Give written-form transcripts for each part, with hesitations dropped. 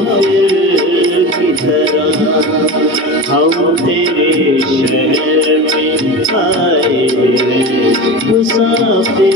मुसाफिर की तरह हम तेरे शहर में आए हैं, मुसाफिर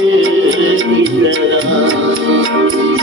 की तरह।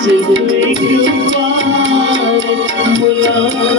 सिर्फ एक बार मुलाकात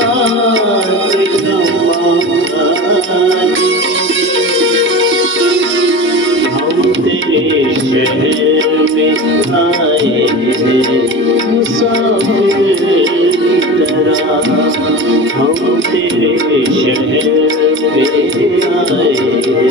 का मौका दे, हम तेरे शहर में आए हैं, मुसाफिर की तरह। हम तेरे शहर में आए हैं,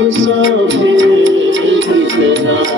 मुसाफिर की तरह।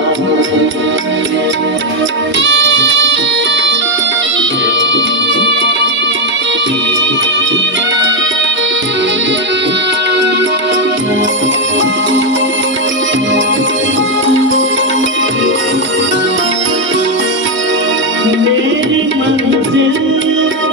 मेरी मंजिल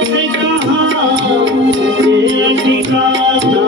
है कहाँ, मेरा ठिकाना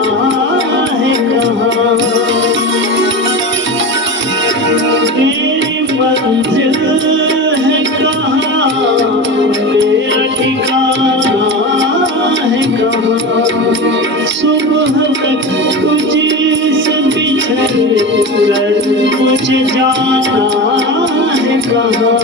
है कहाँ। मेरी मंजिल है कहाँ, मेरा ठिकाना है कहाँ। सुबह तक तुझसे बिछड़ कर मुझे जाना है कहाँ।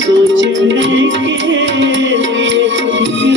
सोचने के लिए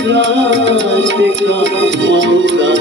रात का मौका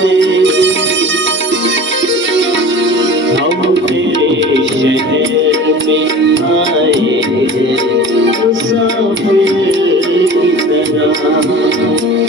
दे, हम तेरे शहर में आए हैं, मुसाफिर की तरह।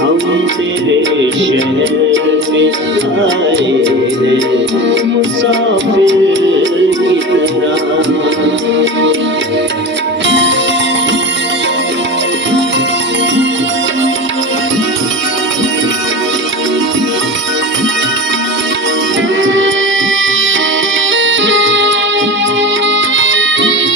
हम तेरे शहर में आए हैं, मुसाफिर की तरह।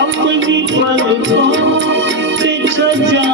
अपनी पलकों पे सजा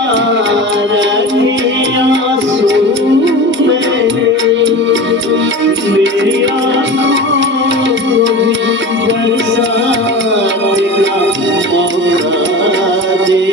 रखे आंसू मैंने, मेरी आँखों को बरसात का मौका दे।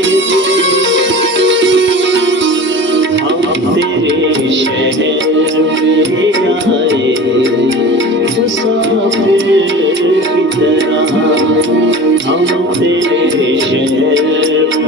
हम तेरे शहर में आए, मुसाफिर की तरह। हम तेरे शहर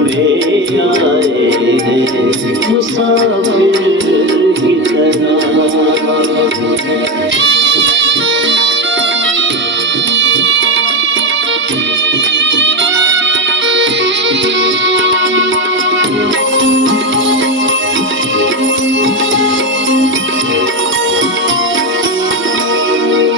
में आए हैं, मुसाफिर की तरह।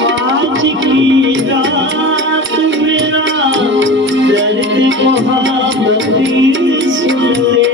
आज की रात मेरा दर्द मोहब्बती सुन ले,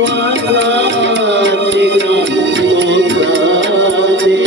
मुलाकात का मौका दे।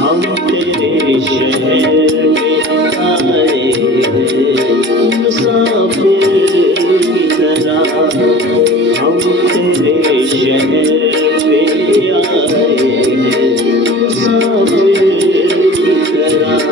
हम तेरे शहर में आए हैं मुसाफिर की तरह। हम तेरे शहर में आए हैं मुसाफिर की तरह।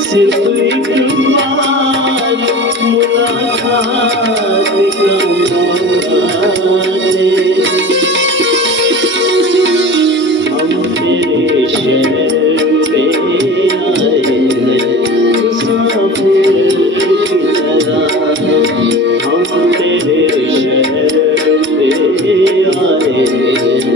सिर्फ एक बार मुलाकात का मौका